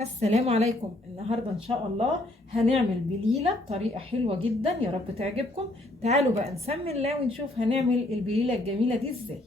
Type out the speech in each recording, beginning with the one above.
السلام عليكم. النهارده ان شاء الله هنعمل بليله بطريقه حلوه جدا، يا رب تعجبكم. تعالوا بقى نسمي الله ونشوف هنعمل البليله الجميله دي ازاي.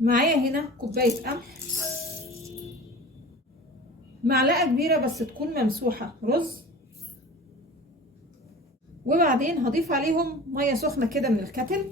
معايا هنا كوبايه قمح، معلقه كبيره بس تكون ممسوحه رز، وبعدين هضيف عليهم ميه سخنه كده من الكتل،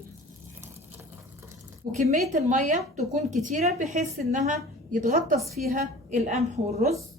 وكميه الميه تكون كتيره بحيث انها يتغطس فيها القمح والرز.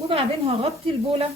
وبعدين هغطي البوله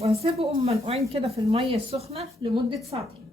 وهسيبهم منقوعين كده في الميه السخنه لمده ساعتين.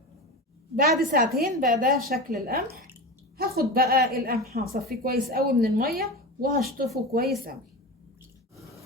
بعد ساعتين بقى ده شكل القمح. هاخد بقى القمح هصفيه كويس قوي من الميه وهشطفه كويس قوي.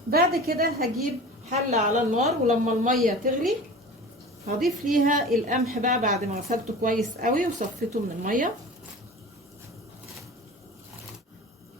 بعد كده هجيب حله على النار، ولما الميه تغلي هضيف ليها القمح بقى بعد ما غسلته كويس قوي وصفيته من الميه.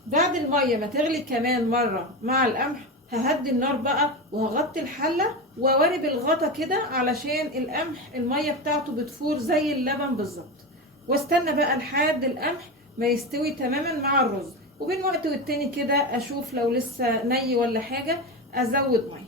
بعد الميه ما تغلي كمان مره مع القمح ههدي النار بقى وهغطي الحله واوارب الغطا كده علشان القمح الميه بتاعته بتفور زي اللبن بالظبط، واستنى بقى لحد القمح ما يستوي تماما مع الرز، وبين وقت والتاني كده اشوف لو لسه ني ولا حاجه ازود ميه.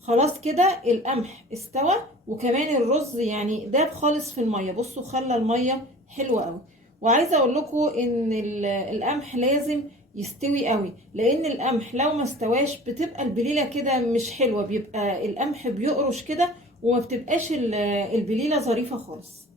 خلاص كده القمح استوى وكمان الرز يعني داب خالص في الميه، بصوا خلى الميه حلوه قوي. وعايزه اقول لكم ان القمح لازم يستوي قوي، لان القمح لو ما استواش بتبقى البليله كده مش حلوه، بيبقى القمح بيقرش كده وما بتبقاش البليله ظريفه خالص.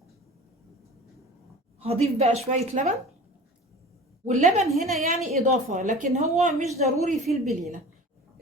هضيف بقى شويه لبن، واللبن هنا يعني اضافه لكن هو مش ضروري في البليله.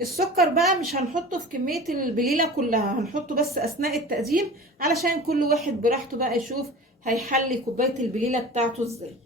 السكر بقى مش هنحطه في كمية البليلة كلها، هنحطه بس أثناء التقديم علشان كل واحد براحته بقى يشوف هيحلي كوباية البليلة بتاعته ازاي.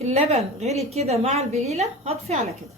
اللبن غلي كده مع البليلة هطفي على كده،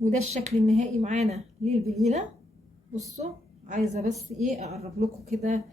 وده الشكل النهائي معانا للبليلة. بصوا عايزة بس ايه اقرب لكم كده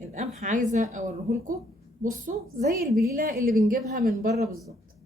القمح، عايزة اوريه لكم. بصوا زي البليلة اللي بنجيبها من بره بالظبط.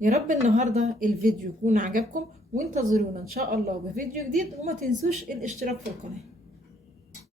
يا رب النهارده الفيديو يكون عجبكم، وانتظرونا ان شاء الله بفيديو جديد، وما تنسوش الاشتراك في القناة.